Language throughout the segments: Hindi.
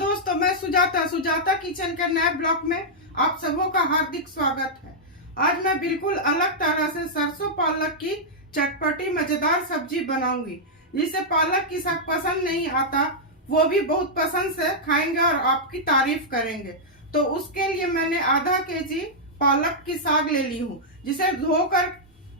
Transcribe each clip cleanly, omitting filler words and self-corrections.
दोस्तों, मैं सुजाता किचन के नए ब्लॉग में आप सबों का हार्दिक स्वागत है। आज मैं बिल्कुल अलग तरह से सरसों पालक की चटपटी मजेदार सब्जी बनाऊंगी, जिसे पालक की साग पसंद नहीं आता वो भी बहुत पसंद से खाएंगे और आपकी तारीफ करेंगे। तो उसके लिए मैंने आधा केजी पालक की साग ले ली हूँ, जिसे धो कर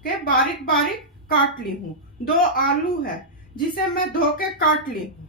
के बारीक बारीक काट ली हूँ। 2 आलू है जिसे मैं धो के काट ली हूँ।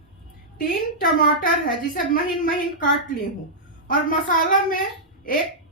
3 टमाटर है जिसे महीन महीन काट ली हूँ। और मसाला में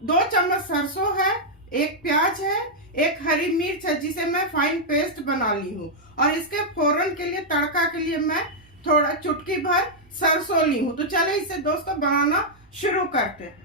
2 चम्मच सरसों है, 1 प्याज है, 1 हरी मिर्च है जिसे मैं फाइन पेस्ट बना ली हूँ। और इसके फोरन के लिए तड़का के लिए मैं थोड़ा चुटकी भर सरसों ली हूँ। तो चले इसे दोस्तों बनाना शुरू करते हैं।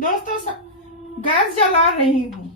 दोस्तों गैस जला रही हूँ।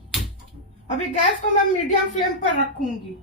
अभी गैस को मैं मीडियम फ्लेम पर रखूंगी।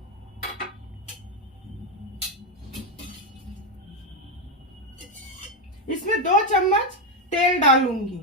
इसमें 2 चम्मच तेल डालूंगी।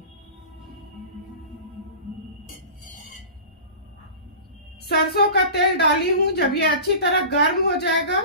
सरसों का तेल डाली हूं। जब ये अच्छी तरह गर्म हो जाएगा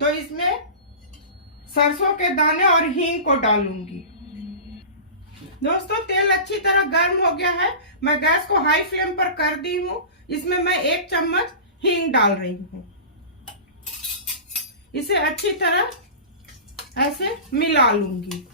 तो इसमें सरसों के दाने और हींग को डालूंगी। दोस्तों तेल अच्छी तरह गर्म हो गया है। मैं गैस को हाई फ्लेम पर कर दी हूं। इसमें मैं 1 चम्मच हींग डाल रही हूं। इसे अच्छी तरह ऐसे मिला लूंगी।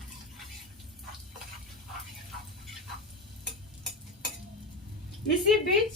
इसी बीच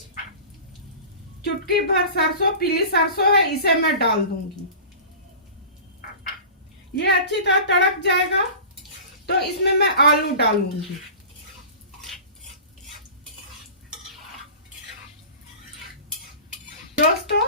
चुटकी भर सरसों, पीली सरसों है, इसे मैं डाल दूंगी। ये अच्छी तरह तड़क जाएगा तो इसमें मैं आलू डालूंगी। दोस्तों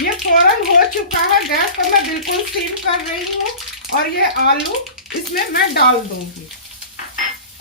ये फौरन हो चुका है। गैस को मैं बिल्कुल सिम कर रही हूँ और ये आलू इसमें मैं डाल दूंगी।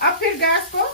अब फिर गैस को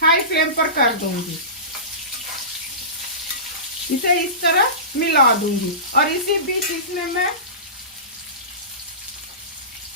हाई फ्लेम पर कर दूंगी। इसे इस तरह मिला दूंगी और इसी बीच इसमें मैं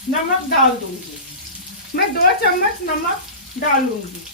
नमक डाल दूंगी। मैं 2 चम्मच नमक डालूंगी।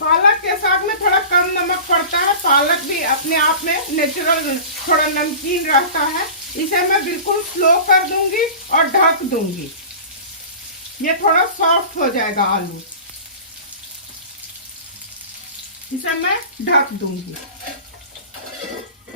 पालक के साग में थोड़ा कम नमक पड़ता है। पालक भी अपने आप में नेचुरल थोड़ा नमकीन रहता है। इसे मैं बिल्कुल स्लो कर दूंगी और ढक दूंगी। ये थोड़ा सॉफ्ट हो जाएगा आलू। इसे मैं ढक दूंगी।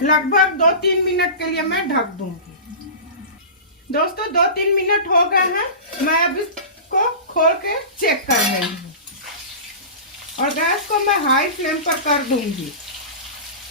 लगभग 2-3 मिनट के लिए मैं ढक दूंगी। दोस्तों 2-3 मिनट हो गए हैं। मैं अब इसको खोल के चेक कर रही हूँ और गैस को मैं हाई फ्लेम पर कर दूंगी।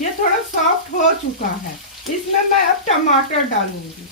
ये थोड़ा सॉफ्ट हो चुका है। इसमें मैं अब टमाटर डालूंगी।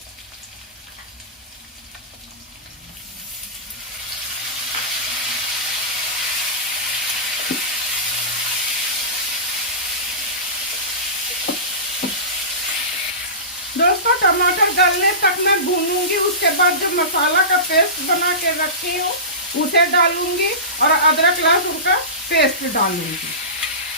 दोस्तों टमाटर गलने तक मैं भूनूंगी। उसके बाद जो मसाला का पेस्ट बना के रखी हूँ उसे डालूंगी और अदरक लहसुन का पेस्ट डालूंगी।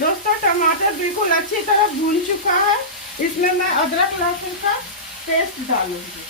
दोस्तों टमाटर बिल्कुल अच्छी तरह भून चुका है। इसमें मैं अदरक लहसुन का पेस्ट डालूंगी।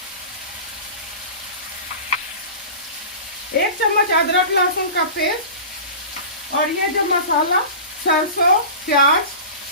1 चम्मच अदरक लहसुन का पेस्ट और ये जो मसाला सरसों, प्याज,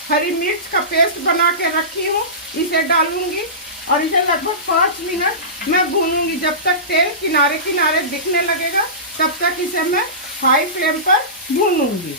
हरी मिर्च का पेस्ट बना के रखी हूँ इसे डालूंगी और इसे लगभग 5 मिनट मैं भूनूंगी। जब तक तेल किनारे किनारे दिखने लगेगा तब तक इसे मैं हाई फ्लेम पर भूनूंगी।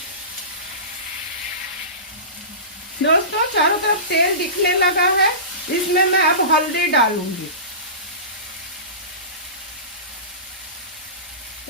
दोस्तों चारों तरफ तेल दिखने लगा है। इसमें मैं अब हल्दी डालूंगी।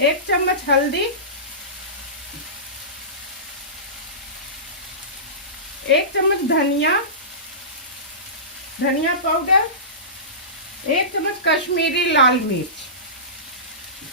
1 चम्मच हल्दी, 1 चम्मच धनिया पाउडर, 1 चम्मच कश्मीरी लाल मिर्च।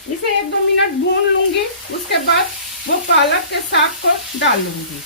इसे 1-2 मिनट भून लूंगी। उसके बाद वो पालक के साग को डालूंगी।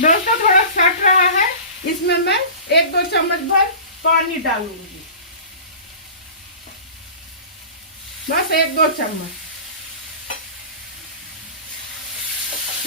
दोस्तों थोड़ा सट रहा है। इसमें मैं 1-2 चम्मच भर पानी डालूंगी। बस 1-2 चम्मच।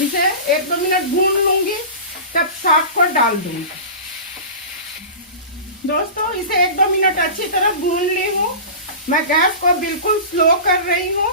इसे 1-2 मिनट भून लूंगी, तब साग को डाल दूंगी। दोस्तों इसे 1-2 मिनट अच्छी तरह भून ली हूँ। मैं गैस को बिल्कुल स्लो कर रही हूँ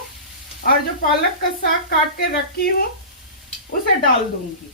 और जो पालक का साग काट के रखी हूँ उसे डाल दूंगी।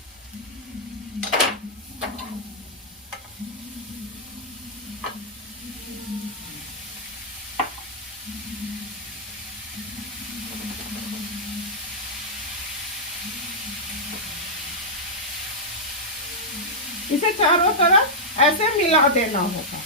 इसे चारों तरफ ऐसे मिला देना होगा।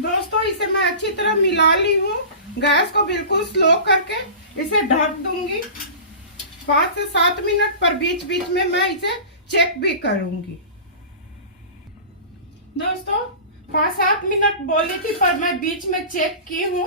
दोस्तों इसे मैं अच्छी तरह मिला ली हूँ। गैस को बिल्कुल स्लो करके इसे ढक दूंगी। 5 से 7 मिनट पर बीच बीच में मैं इसे चेक भी करूंगी। दोस्तों 5-7 मिनट बोली थी, पर मैं बीच में चेक की हूँ।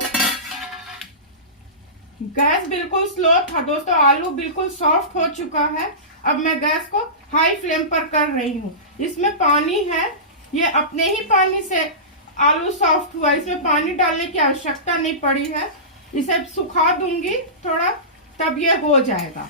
गैस बिल्कुल स्लो था दोस्तों, आलू बिल्कुल सॉफ्ट हो चुका है। अब मैं गैस को हाई फ्लेम पर कर रही हूँ। इसमें पानी है, ये अपने ही पानी से आलू सॉफ्ट हुआ, इसमें पानी डालने की आवश्यकता नहीं पड़ी है। इसे सुखा दूंगी थोड़ा, तब ये हो जाएगा।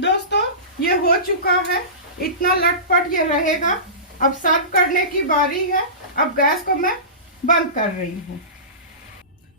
दोस्तों ये हो चुका है, इतना लटपट ये रहेगा। अब सर्व करने की बारी है। अब गैस को मैं बंद कर रही हूँ।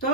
तो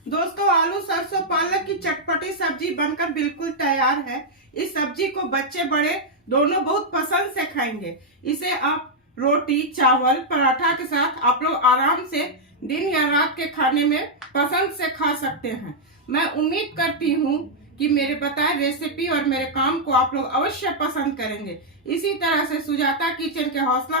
दोस्तों आलू सरसों पालक की चटपटी सब्जी बनकर बिल्कुल तैयार है। इस सब्जी को बच्चे बड़े दोनों बहुत पसंद से खाएंगे। इसे आप रोटी, चावल, पराठा के साथ आप लोग आराम से दिन या रात के खाने में पसंद से खा सकते हैं। मैं उम्मीद करती हूँ कि मेरे बताए रेसिपी और मेरे काम को आप लोग अवश्य पसंद करेंगे। इसी तरह से सुजाता किचन के हौसला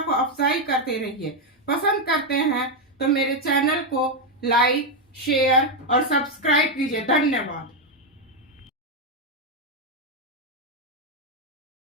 को अफजाई करते रहिए। पसंद करते हैं तो मेरे चैनल को लाइक, शेयर और सब्सक्राइब कीजिए। धन्यवाद।